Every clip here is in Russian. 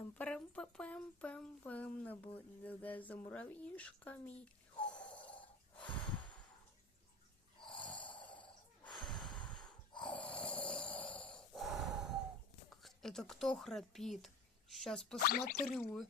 Пам-парам-па-пам-пам-пам. Наблюдаю за муравьишками. Это кто храпит? Сейчас посмотрю.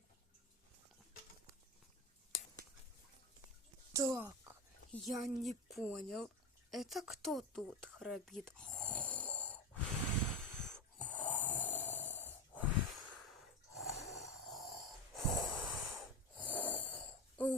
Так, я не понял. Это кто тут храпит?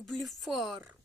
Блефар.